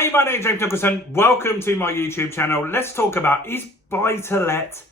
Hey, my name is James Nicholson. Welcome to my YouTube channel. Let's talk about, is buy-to-let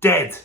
dead?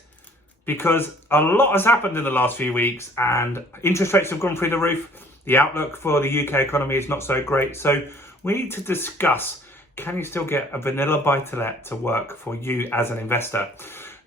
Because a lot has happened in the last few weeks and interest rates have gone through the roof. The outlook for the UK economy is not so great. So we need to discuss, can you still get a vanilla buy-to-let to work for you as an investor?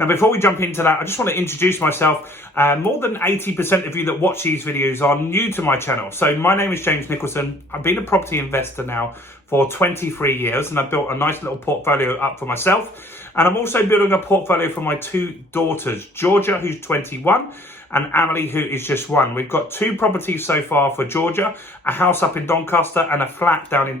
Now, before we jump into that, I just want to introduce myself. More than 80% of you that watch these videos are new to my channel. So my name is James Nicholson. I've been a property investor now for 23 years, and I've built a nice little portfolio up for myself. And I'm also building a portfolio for my two daughters, Georgia, who's 21, and Emily, who is just 1. We've got 2 properties so far for Georgia, a house up in Doncaster and a flat down in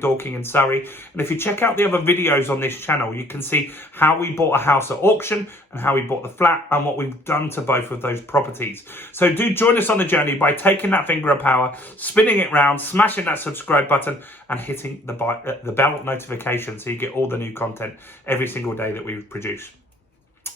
Dorking in Surrey. And if you check out the other videos on this channel, you can see how we bought a house at auction and how we bought the flat and what we've done to both of those properties. So do join us on the journey by taking that finger of power, spinning it round, smashing that subscribe button and hitting the bell notification so you get all the new content every single day that we produce.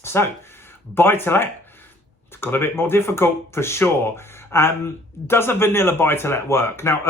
So, buy to let. It's got a bit more difficult for sure. Does a vanilla buy-to-let work? Now,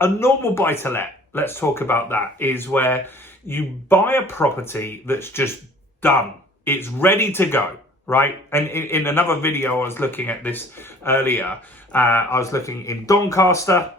a normal buy-to-let, let's talk about that, is where you buy a property that's just done. It's ready to go, right? And in another video, I was looking at this earlier. I was looking in Doncaster.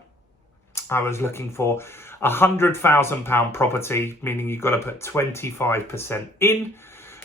I was looking for £100,000 property, meaning you've got to put 25% in.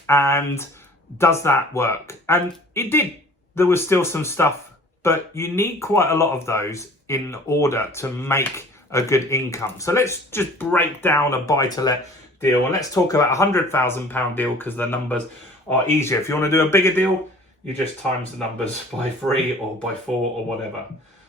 And does that work? And it did. There was still some stuff, but you need quite a lot of those in order to make a good income. So let's just break down a buy-to-let deal, and let's talk about a £100,000 deal because the numbers are easier. If you want to do a bigger deal, you just times the numbers by 3 or by 4 or whatever.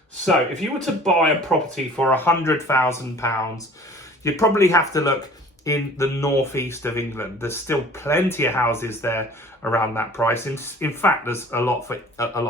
So if you were to buy a property for £100,000, you'd probably have to look in the northeast of England. There's still plenty of houses there around that price. In fact, there's a lot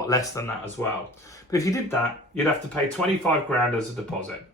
less than that as well. But if you did that, you'd have to pay 25 grand as a deposit.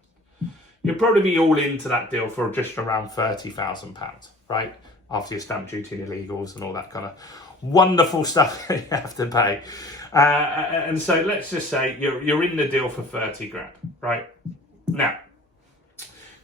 You'd probably be all into that deal for just around £30,000, right? After your stamp duty and illegals and all that kind of wonderful stuff that you have to pay. And so let's just say you're in the deal for 30 grand, right? Now,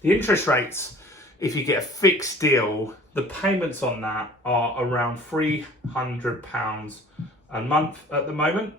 the interest rates, if you get a fixed deal, the payments on that are around £300 a month at the moment.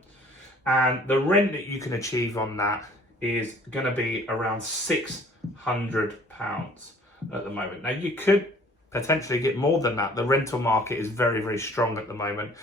And the rent that you can achieve on that is going to be around £600 at the moment. Now, you could potentially get more than that. The rental market is very, very strong at the moment.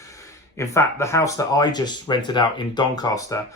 In fact, the house that I just rented out in Doncaster,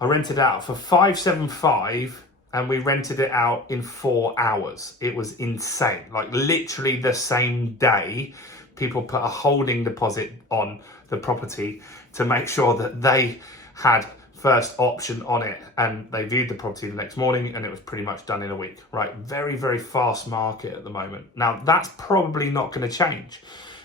I rented out for £575. And we rented it out in 4 hours. It was insane. Like literally the same day, people put a holding deposit on the property to make sure that they had first option on it. And they viewed the property the next morning and it was pretty much done in a week, right? Very, very fast market at the moment. Now, that's probably not going to change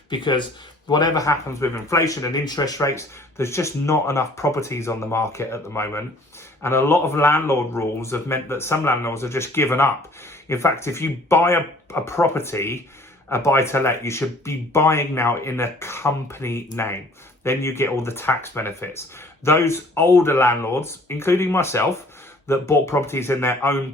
because whatever happens with inflation and interest rates, there's just not enough properties on the market at the moment. And a lot of landlord rules have meant that some landlords have just given up. In fact, if you buy a property, a buy-to-let, you should be buying now in a company name. Then you get all the tax benefits. Those older landlords, including myself, that bought properties in their own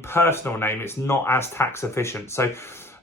personal name, it's not as tax efficient. So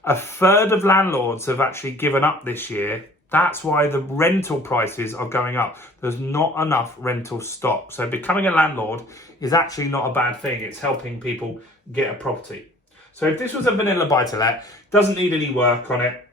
a third of landlords have actually given up this year. That's why the rental prices are going up. There's not enough rental stock. So becoming a landlord is actually not a bad thing. It's helping people get a property. So if this was a vanilla buy-to-let, doesn't need any work on it.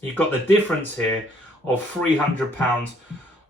You've got the difference here of £300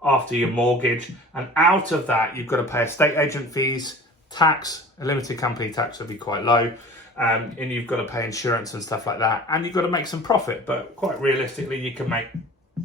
after your mortgage. And out of that, you've got to pay estate agent fees, tax, a limited company tax would be quite low. And you've got to pay insurance and stuff like that. And you've got to make some profit. But quite realistically, you can make,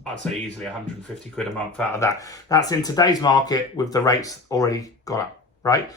I'd say easily 150 quid a month out of that. That's in today's market with the rates already gone up, right?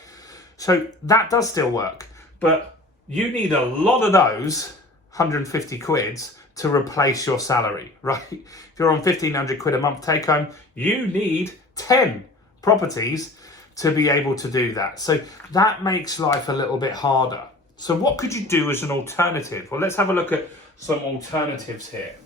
So that does still work, but you need a lot of those 150 quids to replace your salary, right? If you're on 1,500 quid a month take home, you need 10 properties to be able to do that. So that makes life a little bit harder. So what could you do as an alternative? Well, let's have a look at some alternatives here.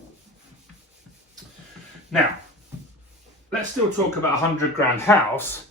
Now, let's still talk about a 100 grand house,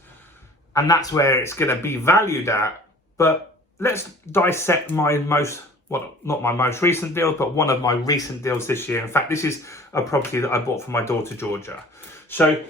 and that's where it's going to be valued at. But let's dissect my most well, not my most recent deal, but one of my recent deals this year. In fact, this is a property that I bought for my daughter, Georgia. So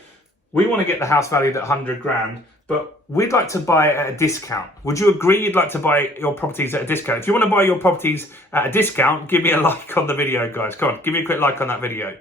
we want to get the house valued at 100 grand, but we'd like to buy it at a discount. Would you agree you'd like to buy your properties at a discount? If you want to buy your properties at a discount, give me a like on the video, guys. Come on, give me a quick like on that video.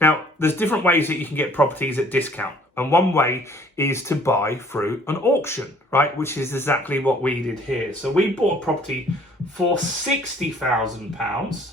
Now, there's different ways that you can get properties at discount. And one way is to buy through an auction, right? Which is exactly what we did here. So we bought a property for £60,000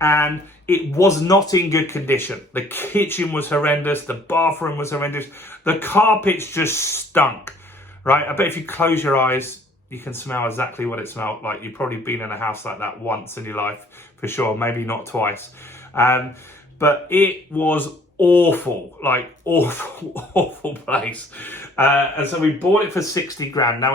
and it was not in good condition. The kitchen was horrendous. The bathroom was horrendous. The carpets just stunk, right? I bet if you close your eyes, you can smell exactly what it smelled like. You've probably been in a house like that once in your life, for sure. Maybe not twice. But it was awful, like awful place. And so we bought it for 60 grand. Now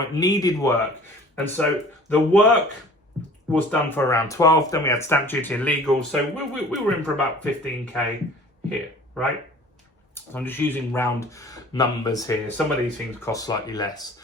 it needed work. And so the work was done for around 12. Then we had stamp duty and legal. So we were in for about 15K here, right? I'm just using round numbers here. Some of these things cost slightly less.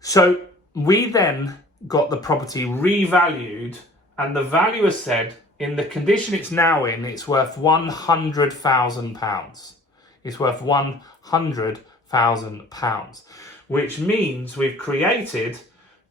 So we then got the property revalued and the valuer said, in the condition it's now in, it's worth £100,000. It's worth £100,000, which means we've created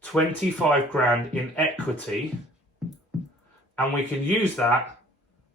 25 grand in equity, and we can use that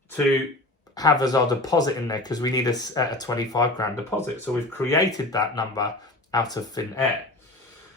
to have as our deposit in there because we need a 25 grand deposit. So we've created that number out of thin air.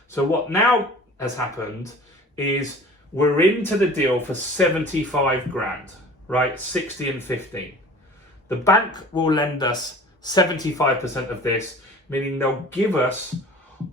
So what now has happened is we're into the deal for 75 grand, right? 60 and 15. The bank will lend us 75% of this, meaning they'll give us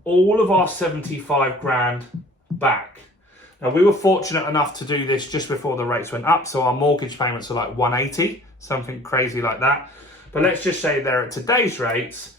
all of our 75 grand back. Now, we were fortunate enough to do this just before the rates went up, so our mortgage payments are like 180, something crazy like that. But let's just say they're at today's rates.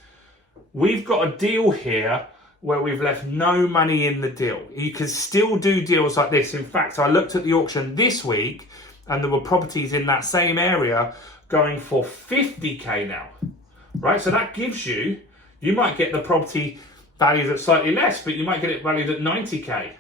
We've got a deal here where we've left no money in the deal. You can still do deals like this. In fact, I looked at the auction this week and there were properties in that same area going for 50K now, right? So that gives you might get the property valued at slightly less, but you might get it valued at 90K.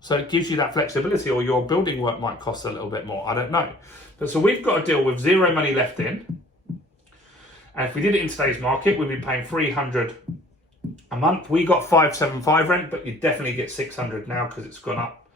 So it gives you that flexibility, or your building work might cost a little bit more. I don't know. But so we've got a deal with zero money left in. And if we did it in today's market, we'd be paying 300 a month. We got 575 rent, but you'd definitely get 600 now because it's gone up.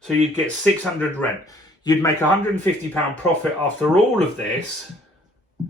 So you'd get 600 rent. You'd make £150 profit after all of this.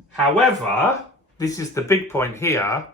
However, this is the big point here.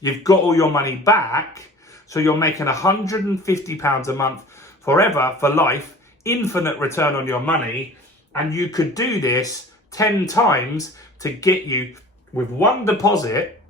You've got all your money back. So you're making £150 a month forever, for life, infinite return on your money. And you could do this 10 times to get you with one deposit.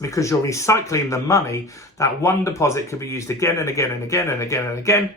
Because you're recycling the money, that one deposit could be used again and again and again and again and again,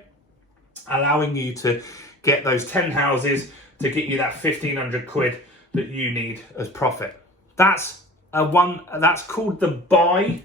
allowing you to get those 10 houses to get you that 1,500 quid that you need as profit. That's called the buy,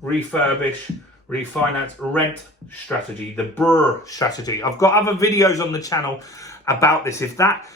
refurbish, refinance, rent strategy, the BRRR strategy. I've got other videos on the channel about this. If that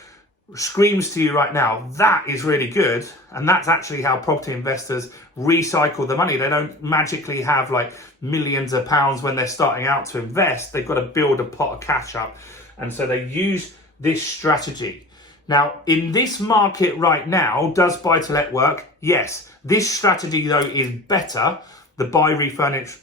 screams to you right now, that is really good, and that's actually how property investors recycle the money. They don't magically have like millions of pounds when they're starting out to invest. They've got to build a pot of cash up, and so they use this strategy. Now, in this market right now, does buy-to-let work? Yes. This strategy though is better. The buy, refurbish,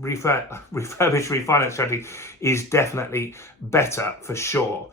refinance strategy is definitely better for sure.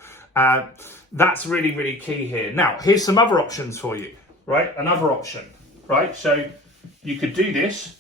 That's really, really key here. Now, here's some other options for you, right? Another option, right? So you could do this.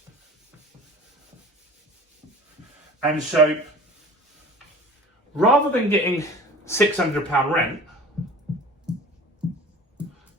And so rather than getting £600 rent,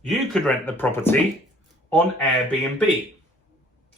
you could rent the property on Airbnb.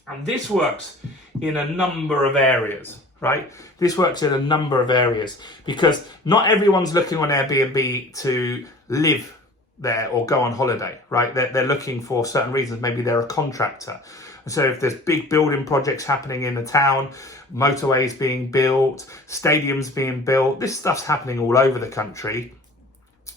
And this works in a number of areas, right? This works in a number of areas because not everyone's looking on Airbnb to live there or go on holiday, right? They're looking for certain reasons. Maybe they're a contractor. And so if there's big building projects happening in the town, motorways being built, stadiums being built, this stuff's happening all over the country.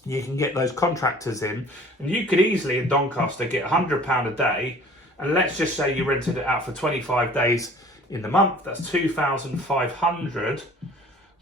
You can get those contractors in, and you could easily in Doncaster get £100 a day. And let's just say you rented it out for 25 days in the month. That's 2,500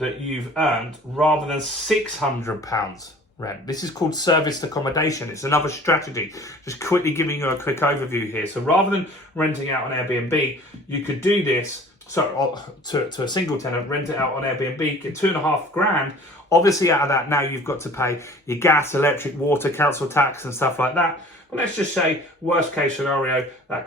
that you've earned rather than £600 rent. This is called serviced accommodation. It's another strategy. Just quickly giving you a quick overview here. So rather than renting out on Airbnb, you could do this to a single tenant, rent it out on Airbnb, get £2,500. Obviously out of that now you've got to pay your gas, electric, water, council tax and stuff like that. But let's just say worst case scenario, that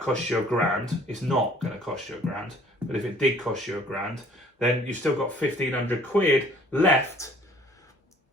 costs you £1,000. It's not going to cost you £1,000, but if it did cost you £1,000, then you've still got 1,500 quid left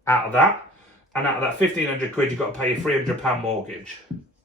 out of that. And out of that 1,500 quid, you've got to pay your £300 mortgage.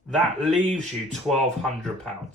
That leaves you £1,200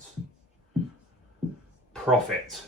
profit.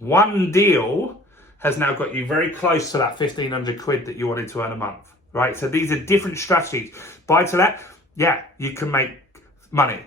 One deal has now got you very close to that 1,500 quid that you wanted to earn a month, right? So these are different strategies. Buy to let, yeah, you can make money.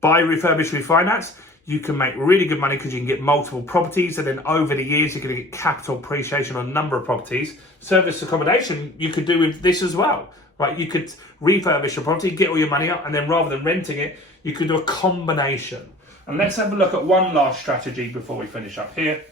Buy, refurbish, refinance, you can make really good money because you can get multiple properties, and then over the years you're going to get capital appreciation on a number of properties. Service accommodation you could do with this as well, right? You could refurbish a property, get all your money up, and then rather than renting it, you could do a combination. And let's have a look at one last strategy before we finish up here.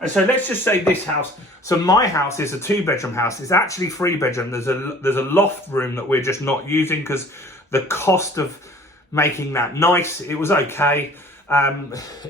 And so let's just say this house. So my house is a 2-bedroom house. It's actually 3-bedroom. There's a loft room that we're just not using because the cost of making that nice, it was okay.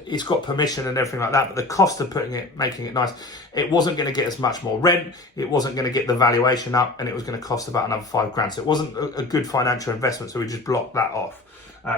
It's got permission and everything like that, but the cost of making it nice, it wasn't going to get as much more rent. It wasn't going to get the valuation up, and it was going to cost about another £5,000. So it wasn't a good financial investment. So we just blocked that off.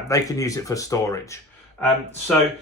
They can use it for storage. So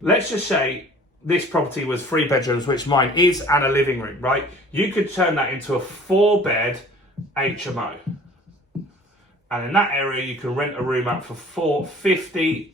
let's just say this property was 3 bedrooms, which mine is, and a living room, right? You could turn that into a 4-bed HMO. And in that area, you can rent a room out for $450.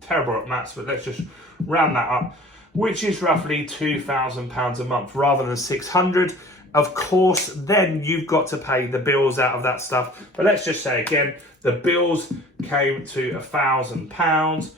Terrible at maths, but let's just round that up, which is roughly £2,000 a month rather than 600. Of course, then you've got to pay the bills out of that stuff. But let's just say again, the bills came to £1,000.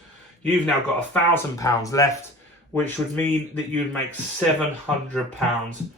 You've now got £1,000 left, which would mean that you'd make £700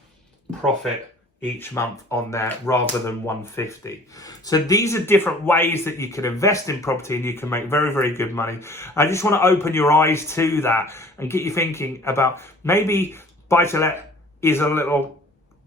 profit each month on there rather than 150. So these are different ways that you can invest in property and you can make very, very good money. I just want to open your eyes to that and get you thinking about maybe buy-to-let is a little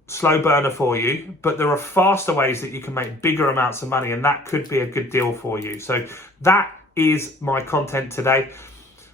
slow burner for you, but there are faster ways that you can make bigger amounts of money, and that could be a good deal for you. So that is my content today.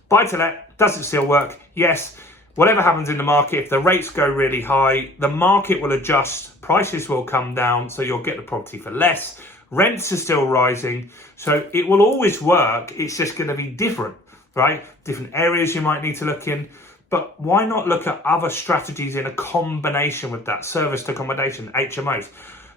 Buy-to-let, does it still work? Yes. Whatever happens in the market, if the rates go really high, the market will adjust, prices will come down, so you'll get the property for less. Rents are still rising, so it will always work. It's just going to be different, right? Different areas you might need to look in. But why not look at other strategies in a combination with that? Serviced accommodation, HMOs.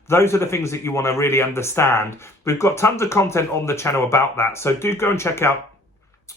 Those are the things that you want to really understand. We've got tons of content on the channel about that, so do go and check out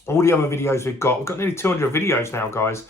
all the other videos we've got. We've got nearly 200 videos now, guys.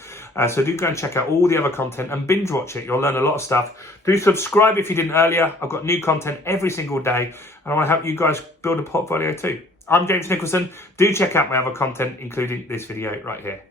So do go and check out all the other content and binge watch it. You'll learn a lot of stuff. Do subscribe if you didn't earlier. I've got new content every single day, and I want to help you guys build a portfolio too. I'm James Nicholson. Do check out my other content, including this video right here.